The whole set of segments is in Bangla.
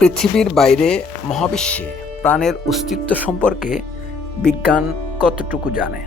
পৃথিবীর বাইরে মহাবিশ্বে প্রাণের অস্তিত্ব সম্পর্কে বিজ্ঞান কতটুকু জানে?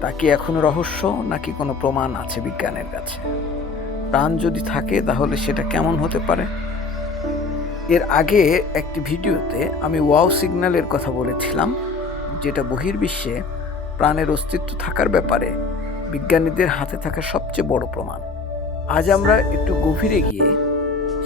তা কি এখনো রহস্য, নাকি কোনো প্রমাণ আছে বিজ্ঞানের কাছে? প্রাণ যদি থাকে তাহলে সেটা কেমন হতে পারে? এর আগে একটি ভিডিওতে আমি ওয়াও সিগন্যালের কথা বলেছিলাম, যেটা বহির্বিশ্বে প্রাণের অস্তিত্ব থাকার ব্যাপারে বিজ্ঞানীদের হাতে থাকা সবচেয়ে বড় প্রমাণ। আজ আমরা একটু গভীরে গিয়ে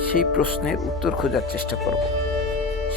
সেই প্রশ্নের উত্তর খোঁজার চেষ্টা করব।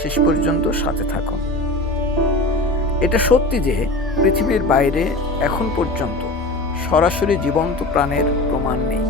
শেষ পর্যন্ত সাথে থাকুন। এটা সত্যি যে পৃথিবীর বাইরে এখন পর্যন্ত সরাসরি জীবন্ত প্রাণের প্রমাণ নেই,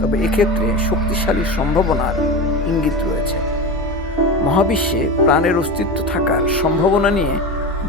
তবে এক্ষেত্রে শক্তিশালী সম্ভাবনার ইঙ্গিত রয়েছে। মহাবিশ্বে প্রাণের অস্তিত্ব থাকার সম্ভাবনা নিয়ে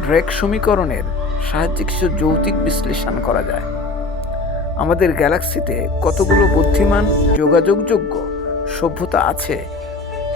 ড্রেক সমীকরণের সাহায্যে কিছু যৌক্তিক বিশ্লেষণ করা যায়। আমাদের গ্যালাক্সিতে কতগুলো বুদ্ধিমান যোগাযোগযোগ্য সভ্যতা আছে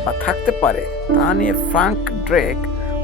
বা থাকতে পারে তা নিয়ে ফ্রাঙ্ক ড্রেক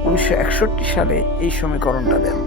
1961 সালে এই সমীকরণটা দেন।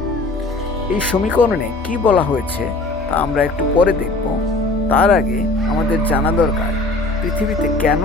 এই সমীকরণে কি বলা হয়েছে তা আমরা একটু পরে দেখব। তার আগে আমাদের জানা দরকার পৃথিবীতে কেন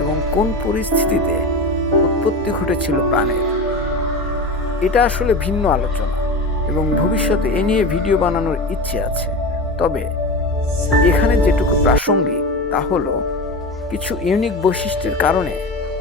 এবং কোন পরিস্থিতিতে উৎপত্তি ঘটেছিল প্রাণের। এটা আসলে ভিন্ন আলোচনা এবং ভবিষ্যতে এ নিয়ে ভিডিও বানানোর ইচ্ছে আছে। তবে এখানে যেটুকু প্রাসঙ্গিক তা হলো কিছু ইউনিক বৈশিষ্ট্যের কারণে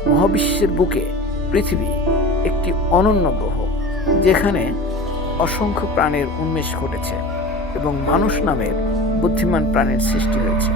মহাবিশ্বের বুকে পৃথিবী একটি অনন্য গ্রহ, যেখানে অসংখ্য প্রাণের উন্মেষ ঘটেছে এবং মানুষ নামের বুদ্ধিমান প্রাণের সৃষ্টি হয়েছে।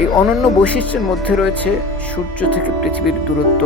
এই অনন্য বৈশিষ্ট্যের মধ্যে রয়েছে সূর্য থেকে পৃথিবীর দূরত্ব,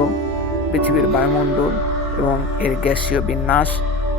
পৃথিবীর বায়ুমণ্ডল এবং এর গ্যাসীয় বিন্যাস,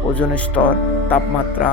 ওজোন স্তর, তাপমাত্রা,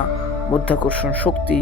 মাধ্যাকর্ষণ শক্তি।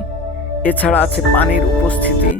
এছাড়া আছে পানির উপস্থিতি,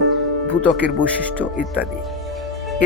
ভূত্বকের বৈশিষ্ট্য ইত্যাদি।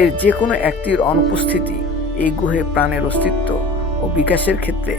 এর যে কোনো একটির অনুপস্থিতি এই গ্রহে প্রাণের অস্তিত্ব ও বিকাশের ক্ষেত্রে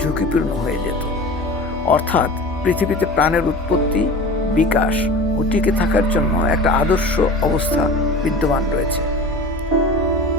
ঝুঁকিপূর্ণ হয়ে যেত। অর্থাৎ পৃথিবীতে প্রাণের উৎপত্তি, বিকাশ ও টিকে থাকার জন্য একটা আদর্শ অবস্থা বিদ্যমান রয়েছে।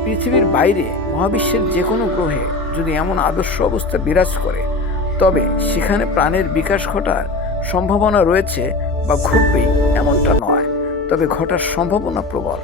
পৃথিবীর বাইরে মহাবিশ্বের যে কোনো গ্রহে যদি এমন আদর্শ অবস্থা বিরাজ করে, তবে সেখানে প্রাণের বিকাশ ঘটার সম্ভাবনা রয়েছে বা ঘটবেই এমনটা নয়, তবে ঘটার সম্ভাবনা প্রবল।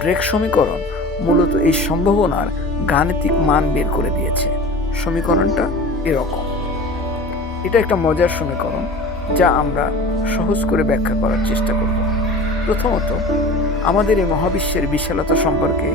ড্রেক সমীকরণ মূলত এই সম্ভাবনার গাণিতিক মান বের করে দিয়েছে। সমীকরণটা এরকম। এটা একটা মজার সমীকরণ যা আমরা সহজ করে ব্যাখ্যা করার চেষ্টা করব। প্রথমত, আমাদের এই মহাবিশ্বের বিশালতা সম্পর্কে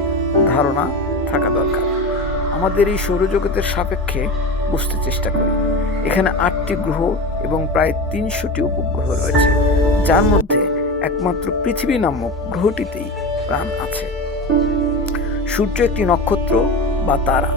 ধারণা থাকা দরকার। আমাদের এই সৌরজগতের সাপেক্ষে বুঝতে চেষ্টা করি। এখানে 8টি গ্রহ এবং প্রায় 300টি উপগ্রহ রয়েছে, যার মধ্যে একমাত্র পৃথিবী নামক গ্রহটিতেই প্রাণ আছে। সূর্য একটি নক্ষত্র বা তারা।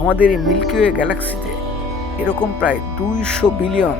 আমাদের এই মিল্কি ওয়ে গ্যালাক্সিতে এরকম প্রায় 200 বিলিয়ন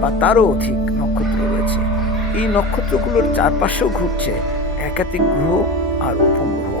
বা তারও অধিক নক্ষত্র রয়েছে। এই নক্ষত্রগুলোর চারপাশেও ঘুরছে একাধিক গ্রহ আর উপগ্রহ।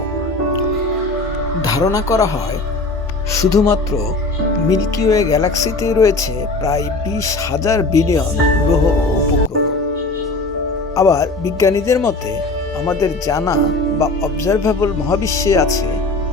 ধারণা করা হয় শুধুমাত্র মিল্কি ওয়ে গ্যালাক্সিতেই রয়েছে প্রায় 20,000 বিলিয়ন গ্রহ ও উপগ্রহ। আবার বিজ্ঞানীদের মতে আমাদের জানা বা অবজারভেবল মহাবিশ্বে আছে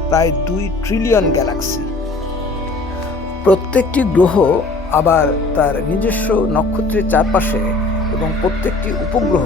প্রায় 2 ট্রিলিয়ন গ্যালাক্সি। প্রত্যেকটি গ্রহ আবার তার নিজস্ব নক্ষত্রের চারপাশে এবং প্রত্যেকটি উপগ্রহ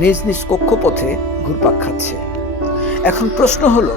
নিজ নিজ কক্ষপথে ঘুরপাক খাচ্ছে। এখন প্রশ্ন হলো,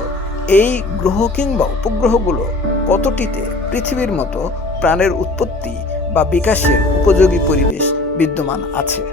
এই গ্রহ কিংবা উপগ্রহগুলো কতটিতে পৃথিবীর মতো প্রাণের উৎপত্তি বা বিকাশের উপযোগী পরিবেশ বিদ্যমান আছে?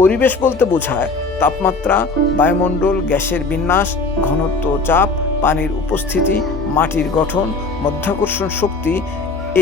পরিবেশ বলতে বোঝায় তাপমাত্রা, বায়ুমণ্ডল, গ্যাসের বিন্যাস, ঘনত্ব, চাপ, পানির উপস্থিতি, মাটির গঠন, মাধ্যাকর্ষণ শক্তি।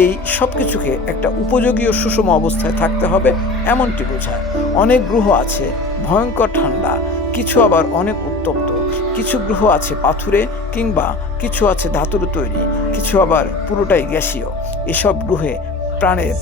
এই সব কিছুকে একটা উপযোগী ও সুষম অবস্থায় থাকতে হবে এমনটি বোঝায়। অনেক গ্রহ আছে ভয়ঙ্কর ঠান্ডা, কিছু আবার অনেক উত্তপ্ত, কিছু গ্রহ আছে পাথুরে কিংবা কিছু আছে ধাতুর তৈরি, কিছু আবার পুরোটাই গ্যাসীয়। এসব গ্রহে প্রাণের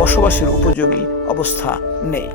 বসবাসের উপযোগী অবস্থা নেই।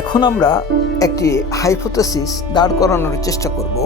এখন আমরা একটি হাইপোথেসিস দাঁড় করানোর চেষ্টা করব,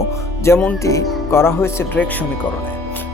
যেমনটি করা হয়েছে ড্রেক সমীকরণে।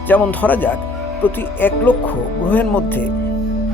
যেমন ধরা যাক, প্রতি 1 লক্ষ গ্রহের মধ্যে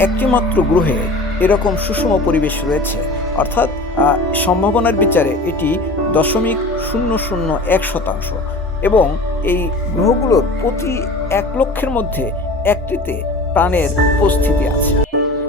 একটি মাত্র গ্রহে এরকম সুষম পরিবেশ রয়েছে, অর্থাৎ সম্ভাবনার বিচারে এটি 0.001%। এবং এই গ্রহগুলোর প্রতি 1 লক্ষের মধ্যে একটিতে প্রাণের উপস্থিতি আছে।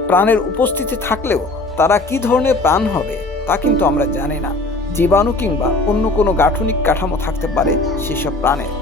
প্রাণের উপস্থিতি থাকলেও তারা কি ধরনের প্রাণ হবে তা কিন্তু আমরা জানি না। জীবাণু কিংবা অন্য কোনো গাঠনিক কাঠামো থাকতে পারে সেসব প্রাণের।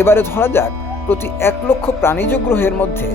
এবারে ধরা যাক প্রতি 1,00,000 প্রাণীজ গ্রহের মধ্যে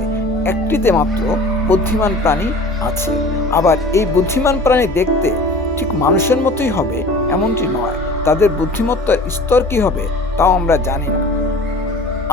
একটিতে মাত্র বুদ্ধিমান প্রাণী আছে। আবার এই বুদ্ধিমান প্রাণী দেখতে ঠিক মানুষের মতোই হবে এমনটি নয়, তাদের বুদ্ধিমত্তার স্তর কী হবে তাও আমরা জানি না।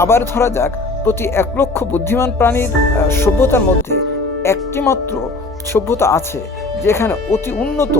আবার ধরা যাক প্রতি 1,00,000 বুদ্ধিমান প্রাণীর সভ্যতার মধ্যে একটি মাত্র সভ্যতা আছে যেখানে অতি উন্নত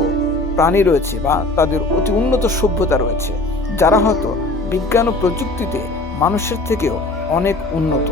প্রাণী রয়েছে বা তাদের অতি উন্নত সভ্যতা রয়েছে, যারা হয়তো বিজ্ঞান ও প্রযুক্তিতে মানুষের থেকেও অনেক উন্নত।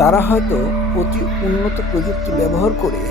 তারা হয়তো অতি উন্নত প্রযুক্তি ব্যবহার করে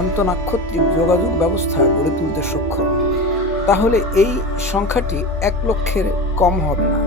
আন্তঃনাক্ষত্রিক যোগাযোগ ব্যবস্থা গড়ে তুলতে সক্ষম। তাহলে এই সংখ্যাটি 1,00,000-এর কম হবে না।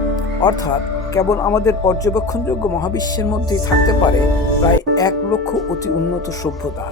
অর্থাৎ কেবল আমাদের পর্যবেক্ষণযোগ্য মহাবিশ্বের মধ্যেই থাকতে পারে প্রায় 1,00,000 অতি উন্নত সভ্যতা।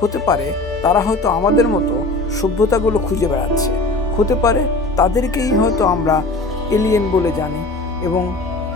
হতে পারে তারা হয়তো আমাদের মতো সভ্যতাগুলো খুঁজে বেড়াচ্ছে, হতে পারে তাদেরকেই হয়তো আমরা এলিয়েন বলে জানি, এবং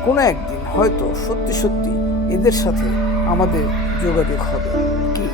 কোনো একদিন হয়তো সত্যি সত্যি এদের সাথে আমাদের যোগাযোগ হবে। কি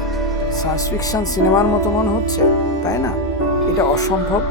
সায়েন্স ফিকশন সিনেমার মতো মনে হচ্ছে, তাই না? এটা অসম্ভব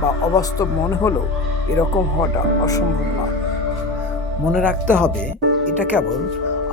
বা অবাস্তব মনে হলেও এরকম হওয়াটা অসম্ভব নয়। মনে রাখতে হবে এটা কেবল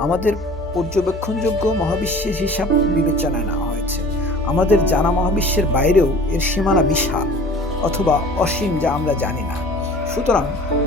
আমাদের পর্যবেক্ষণযোগ্য মহাবিশ্বের হিসাব বিবেচনায় নেওয়া হয়েছে। আমাদের জানা মহাবিশ্বের বাইরেও এর সীমানা বিশাল অথবা অসীম, যা আমরা জানি না। সুতরাং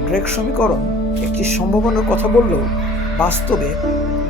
ড্রেক সমীকরণ একটি সম্ভাবনার কথা বললেও বাস্তবে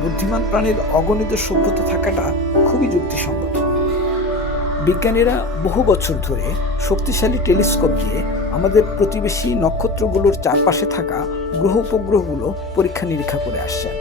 বুদ্ধিমান প্রাণীর অগণিত সভ্যতা থাকাটা খুবই যুক্তিসঙ্গত। বিজ্ঞানীরা বহু বছর ধরে শক্তিশালী টেলিস্কোপ দিয়ে আমাদের প্রতিবেশী নক্ষত্রগুলোর চারপাশে থাকা গ্রহ উপগ্রহগুলো পরীক্ষা নিরীক্ষা করে আসছেন।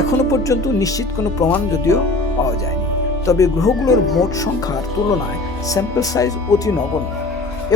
এখনো পর্যন্ত নিশ্চিত কোনো প্রমাণ যদিও পাওয়া যায়নি, তবে গ্রহগুলোর মোট সংখ্যার তুলনায় স্যাম্পল সাইজ অতি নগণ্য।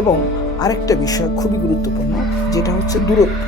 এবং আরেকটা বিষয় খুবই গুরুত্বপূর্ণ, যেটা হচ্ছে দূরত্ব।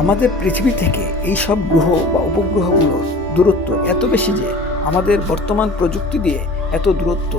আমাদের পৃথিবী থেকে এই সব গ্রহ বা উপগ্রহগুলোর দূরত্ব এত বেশি যে আমাদের বর্তমান প্রযুক্তি দিয়ে এত দূরত্ব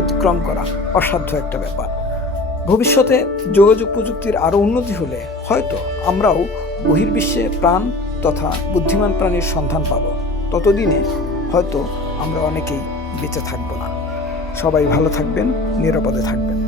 অতিক্রম করা অসাধ্য একটা ব্যাপার। ভবিষ্যতে যোগাযোগ প্রযুক্তির আরও উন্নতি হলে হয়তো আমরাও বহির্বিশ্বে প্রাণ তথা বুদ্ধিমান প্রাণীর সন্ধান পাব। ততদিনে হয়তো আমরা অনেকেই বেঁচে থাকব না। সবাই ভালো থাকবেন, নিরাপদে থাকবেন।